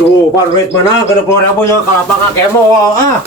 Tuh, parulit mana ke 20.000 nya kalapa ngakemo ah.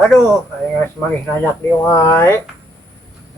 Aduh, aya semangih nanyak di wae.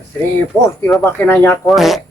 Seribu tiba pake nanyak wae.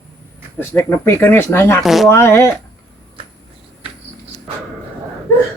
Terus dek nepikeun geus nanyak di wae.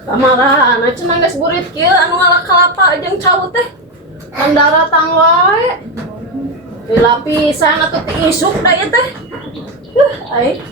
Kamarahan cenah geus burit kieu anu ngalah kalapa jeung cau teh. Mendaratang wae. Dilapisan atuh ti isuk da ieu teh. Ai.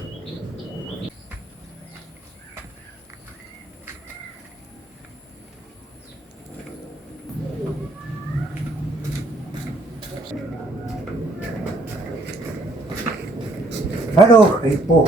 Aduh, ripuh.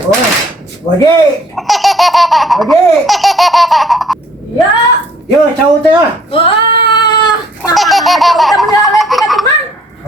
Wadi. Wadi. Ya. Yo, cau teh ah. Wah. Cau teh mendarat ti katuman.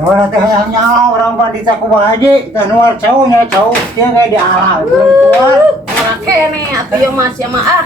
Orang teh hayang nyawa orang bandita ku Haji, teh nuar cau nya cau kieu ge di alam keluar. Ora kene atuh ieu mah sia mah ah.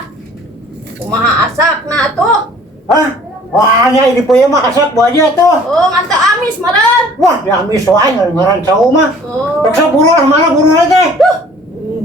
Kumaha asakna atuh? Hah? Wah, nya di poe mah asak Bu Haji atuh. Oh, nganteu amis meureun. Wah, ya amis wae ngaran cau mah. Oh. Rek saburu mana buru teh?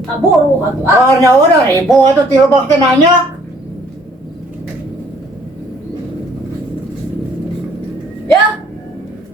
Taburu atuh ah. Oh, nyawa dah ribu atuh ti lobak teh nanya. Ya.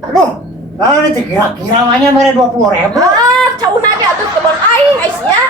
Aduh, nah ini kira-kira mahnya mere 20.000. Ah, cauna ge atuh kebon aing ais sia.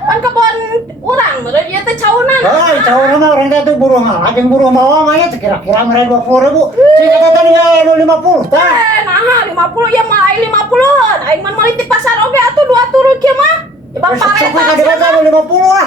Kan kebon urang meureun ieu teh cauna. Hei, cau mah orang teh tuh buru ngalah jeung buru mawa mahnya teh kira-kira mere 20.000. Cing kata tadi aya 50 tah. Nah, 50 ya mah aing 50-an. Aing mah meuli ti pasar oge atuh 2 turun kieu mah. Ya Sok bapak sok ka dibata 50 ah.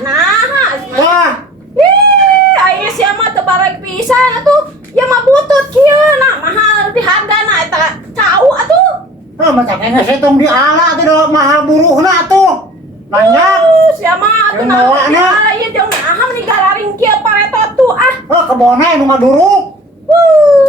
nah. Tah. Ih, aing sia mah teu bareng pisan atuh. Ya mah butut kieu nah mahal di hargana eta cau atuh. Nah, macam kena setong di ala teh do mahal buruhna atuh. Nanya. Sia mah atuh Yang bawaana. nah ieu jeung naha meni galaring kieu pareto tuh ah. Oh, kebona nu ngaduruk.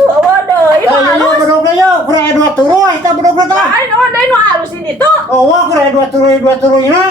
Awa deui Ayo mah halus. bedogna yo, kurang 2 turu eta bedogna tah. Aing awa deui nu halus di ditu. Oh, kurang 2 turuyna.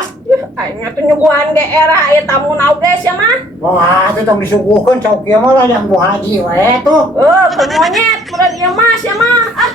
Aing atuh nyuguhan ge era ieu tamu oge sia mah. Wah, itu tong disuguhkeun cau kieu mah lah yang Bu Haji we tuh. Monyet meureun ieu mah sia mah. Ah,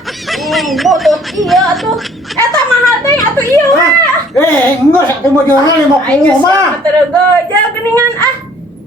butut ieu atuh. Eta mahal teh atuh ieu we. Enggak sak teu bojona 50 mah. Tergeujeu geuningan ah.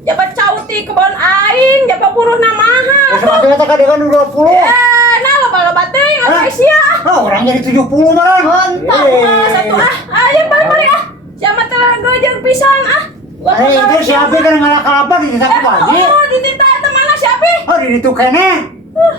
Jabat cauti kebon aing, jabat buruhna mahal. Wes atuh eta kadegan 20. Nah loba-loba teuing atuh sia. Oh, orang jadi 70 mah. Entah mah satu ah. Ayo balik ah. Sia mah tergeujeu pisan ah. Itu siapa kan ngalah kalapa di desa ku Haji? Oh, di tita eta mana siapa? Oh, di ditu keneh.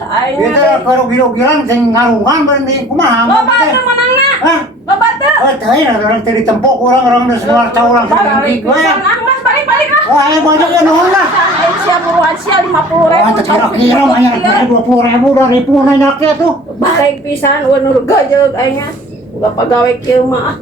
Aing. Ieu teh karugi-rugian sing ngarungan berarti kumaha? Loba teu menangna. Hah? Loba teu. Oh, teu orang teh ditempok urang geus keluar cau langsung ngik we. Mas balik ah. Wah, ayo bojok ya nuhun lah. Aing sia buruan sia 50.000. Wah, kira-kira mah nya 20.000 dari puna nyake tuh. Balik pisan we nu gejeug aing nya. Udah pagawe kieu mah.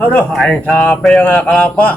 Aduh, aing capek yang ngalah kalapa.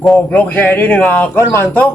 Goblok si Edi ninggalkeun mantok.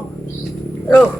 Aduh.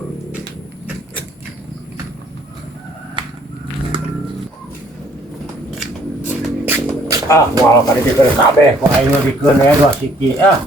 Ah, moal kali dikeun kabeh, kok aing dikeun ya dua siki ah.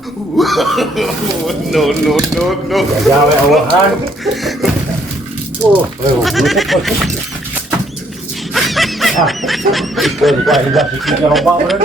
No. Jawe awahan. Ah, dikeun ku aing dua siki loba bener.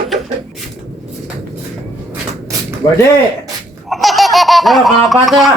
Bade. Ya, kenapa teh?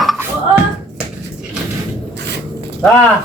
Tah.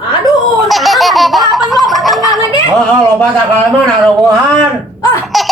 Aduh, nah, apa lo batangkan lagi? Oh, loba tak kalaman arowohan.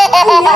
Iya,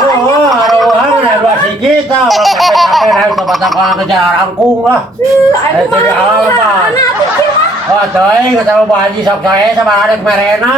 Arowohan na dua siki tah, orang capek-capek na itu batakal kejar angkung lah. Aduh, Itu di alam tah. anak tuh gimana? Oh, teuing ketemu Bu Haji sok sae sama arek merena.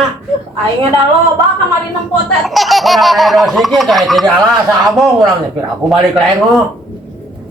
Aing ada loba kamari nempotet. Orang ada dua siki tah itu di alam saabong urang nyepir aku balik lengo.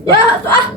Ya, tuh ah.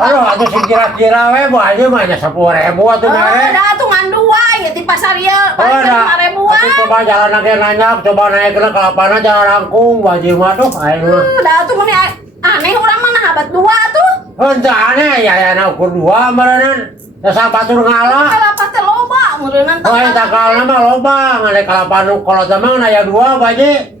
Aduh, atuh sing kira-kira we Bu Haji mah nya 10.000 atuh mere. Dah tuh ngan dua ya di pasar ieu, paling 5.000-an. Atuh coba jalan lagi nanya, coba naik ke kalapana jalan rangkung Bu Haji mah tuh aing mah. Dah tuh meni aneh urang mah habat dua tuh. Henteu aneh ya ukur dua meureunnan. Tasa batur ngalah. Kalapa teh loba meureunnan Oh, eta kalana mah loba, ngane kalapa nu kolot mah aya dua Bu Haji.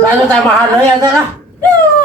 Satu tambahan deui eta lah.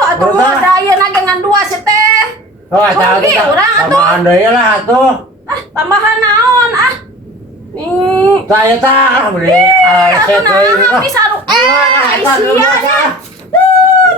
Atuh mah daya nagengan dua sih teh. Oh, eta Rugi urang atuh. tambahan deui lah atuh. Ah, tambahan naon ah. Nih. Saya tah beli resep Nah, deui. habis aduh. Sia nya.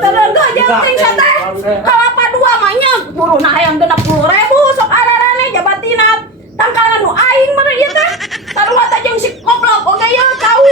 Terengga jeung ting teh. Kalapa dua mahnya buru nah yang 60.000 sok ararane jabatina tangkalan nu aing mah ieu teh. Sarua teh jeung si koplok oge ye tahu.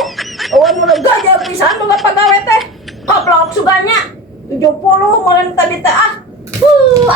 Eueun nu lega aja pisan boga pagawe teh. Koplok suganya 70 meureun tadi teh ah.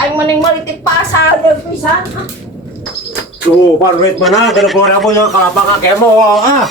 Aing mending meuli ti pasar ge pisan. Tuh, pan duit mana 30.000 nya kalapa ngakemo ah.